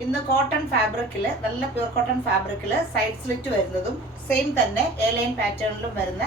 ഇന്ന് കോട്ടൺ ഫാബ്രിക്കിൽ നല്ല പ്യൂർ കോട്ടൺ ഫാബ്രിക്കിൽ സൈഡ് സ്ലിറ്റ് വരുന്നതും സെയിം തന്നെ എ ലൈൻ പാറ്റേണിലും വരുന്ന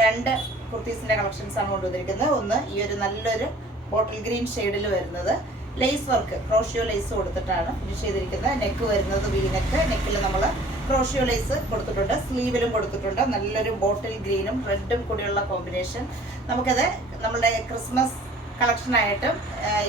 രണ്ട് കുർത്തീസിന്റെ കളക്ഷൻസ് ആണ് കൊണ്ടുവന്നിരിക്കുന്നത്. ഒന്ന് ഈ ഒരു നല്ലൊരു ബോട്ടിൽ ഗ്രീൻ ഷെയ്ഡിൽ വരുന്നത് ലേസ് വർക്ക് ക്രോഷിയോ ലേസ് കൊടുത്തിട്ടാണ് ഫിനിഷ് ചെയ്തിരിക്കുന്നത്. നെക്ക് വരുന്നത് വി നെക്ക്, നെക്കിൽ നമ്മൾ ക്രോഷിയോ ലേസ് കൊടുത്തിട്ടുണ്ട്, സ്ലീവിലും കൊടുത്തിട്ടുണ്ട്. നല്ലൊരു ബോട്ടിൽ ഗ്രീനും റെഡും കൂടിയുള്ള കോമ്പിനേഷൻ. നമുക്കത് നമ്മുടെ ക്രിസ്മസ് കളക്ഷനായിട്ടും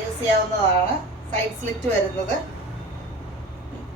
യൂസ് ചെയ്യാവുന്നതാണ്. സൈഡ് സ്ലിറ്റ് വരുന്നത്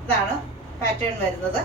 ഇതാണ് പാറ്റേൺ വരുന്നത്.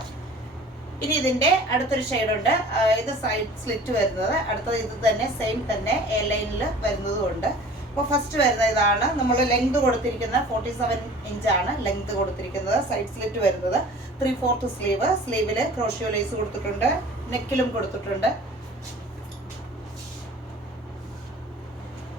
ഇനി ഇതിന്റെ അടുത്തൊരു ഷെയ്ഡുണ്ട്, ഇത് സൈഡ് സ്ലിറ്റ് വരുന്നത്. അടുത്തത് ഇത് തന്നെ സെയിം തന്നെ എ ലൈനിൽ വരുന്നതുകൊണ്ട്. അപ്പോൾ ഫസ്റ്റ് വരുന്ന ഇതാണ്. നമ്മൾ ലെങ്ത് കൊടുത്തിരിക്കുന്ന 47 ഇഞ്ചാണ് ലെങ്ത് കൊടുത്തിരിക്കുന്നത്. സൈഡ് സ്ലിറ്റ് വരുന്നത് 3/4 സ്ലീവ്, സ്ലീവിൽ ക്രോഷിയോ ലേസ് കൊടുത്തിട്ടുണ്ട്, നെക്കിലും കൊടുത്തിട്ടുണ്ട്.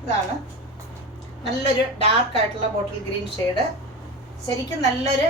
ഇതാണ് നല്ലൊരു ഡാർക്ക് ആയിട്ടുള്ള ബോട്ടിൽ ഗ്രീൻ ഷെയ്ഡ്. ശരിക്കും നല്ലൊരു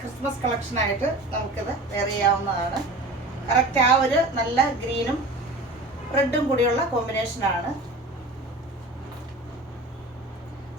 ക്രിസ്മസ് കളക്ഷനായിട്ട് നമുക്കിത് വെയർ ചെയ്യാവുന്നതാണ്. കറക്റ്റ് ആ ഒരു നല്ല ഗ്രീനും റെഡും കൂടിയുള്ള കോമ്പിനേഷനാണ്.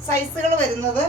സൈസുകൾ വരുന്നത്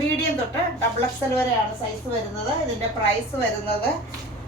മീഡിയം തൊട്ട് XXL വരെയാണ് സൈസ് വരുന്നത്. ഇതിന്റെ പ്രൈസ് വരുന്നത്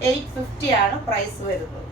850 ആണ് പ്രൈസ് വരുന്നത്.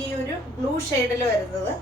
ഈ ഒരു ബ്ലൂ ഷെയ്ഡിൽ വരുന്നത്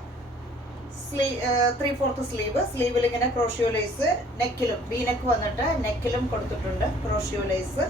3/4 സ്ലീവ്, സ്ലീവിൽ ഇങ്ങനെ ക്രോഷിയോ ലേസ്, നെക്കിലും വി നെക്ക് വന്നിട്ട് നെക്കിലും കൊടുത്തിട്ടുണ്ട് ക്രോഷിയോ ലേസ്.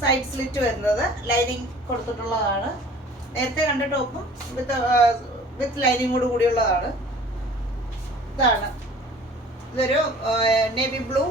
സൈഡ് സ്ലിറ്റ് വരുന്നത് ലൈനിങ് കൊടുത്തിട്ടുള്ളതാണ്. നേരത്തെ കണ്ട ടോപ്പും വിത്ത് ലൈനിങ്ങോട് കൂടിയുള്ളതാണ്. ഇതാണ് ഇതൊരു നേവി ബ്ലൂ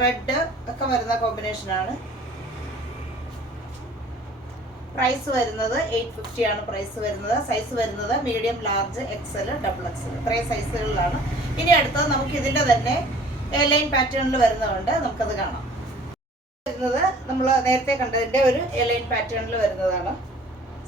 റെഡ് ഒക്കെ വരുന്ന കോമ്പിനേഷനാണ്. പ്രൈസ് വരുന്നത് 850 ആണ് പ്രൈസ് വരുന്നത്. സൈസ് വരുന്നത് മീഡിയം, ലാർജ്, XL, XXL ഇത്രയും സൈസുകളിലാണ്. ഇനി അടുത്തത് നമുക്ക് ഇതിന്റെ തന്നെ എ ലൈൻ പാറ്റേണിൽ വരുന്നതുകൊണ്ട് നമുക്കത് കാണാം. വരുന്നത് നമ്മൾ നേരത്തെ കണ്ടതിന്റെ ഒരു എ ലൈൻ പാറ്റേണിൽ വരുന്നതാണ്.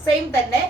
സെയിം തന്നെ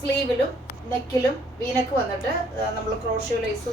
സ്ലീവിലും നെക്കിലും വീനക്ക് വന്നിട്ട് നമ്മൾ ക്രോഷിയോ ലേസ്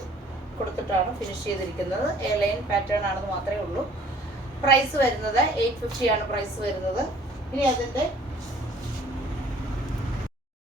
കൊടുത്തിട്ടാണ് ഫിനിഷ് ചെയ്തിരിക്കുന്നത്. എ ലൈൻ പാറ്റേൺ ആണെന്ന് മാത്രമേ ഉള്ളൂ. പ്രൈസ് വരുന്നത് 850 ആണ് പ്രൈസ് വരുന്നത്. ഇനി അതിന്റെ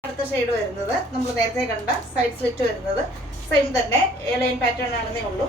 അടുത്ത ഷെയ്ഡ് വരുന്നത് നമ്മൾ നേരത്തെ കണ്ട സൈഡ് സ്ലിറ്റ് വരുന്നത് സെയിം തന്നെ എ ലൈൻ പാറ്റേൺ ആണെന്നേ ഉള്ളൂ.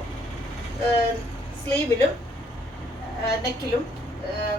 സ്ലീവിലും നെക്കിലും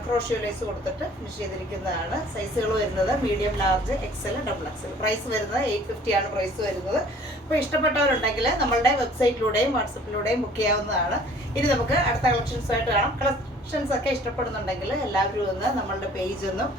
ക്രോഷിയോ ലേസ് കൊടുത്തിട്ട് ഫിനിഷ് ചെയ്തിരിക്കുന്നതാണ്. സൈസുകൾ വരുന്നത് medium, large, XL, XXL. Price വരുന്നത് 850 ആണ് പ്രൈസ് വരുന്നത്. അപ്പോൾ ഇഷ്ടപ്പെട്ടവരുണ്ടെങ്കിൽ നമ്മളുടെ വെബ്സൈറ്റിലൂടെയും വാട്സപ്പിലൂടെയും ബുക്ക് ചെയ്യാവുന്നതാണ്. ഇനി നമുക്ക് അടുത്ത കളക്ഷൻസുമായിട്ട് കാണാം. കളക്ഷൻസ് ഒക്കെ ഇഷ്ടപ്പെടുന്നുണ്ടെങ്കിൽ എല്ലാവരും ഒന്ന് നമ്മളുടെ പേജ് ഒന്നും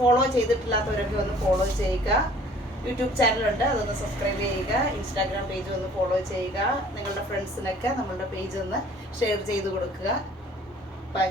ഫോളോ ചെയ്തിട്ടില്ലാത്തവരൊക്കെ ഒന്ന് ഫോളോ ചെയ്യുക. യൂട്യൂബ് ചാനലുണ്ട്, അതൊന്ന് സബ്സ്ക്രൈബ് ചെയ്യുക. ഇൻസ്റ്റാഗ്രാം പേജ് ഒന്ന് ഫോളോ ചെയ്യുക. നിങ്ങളുടെ ഫ്രണ്ട്സിനൊക്കെ നമ്മളുടെ പേജ് ഒന്ന് ഷെയർ ചെയ്ത് കൊടുക്കുക. ബൈ.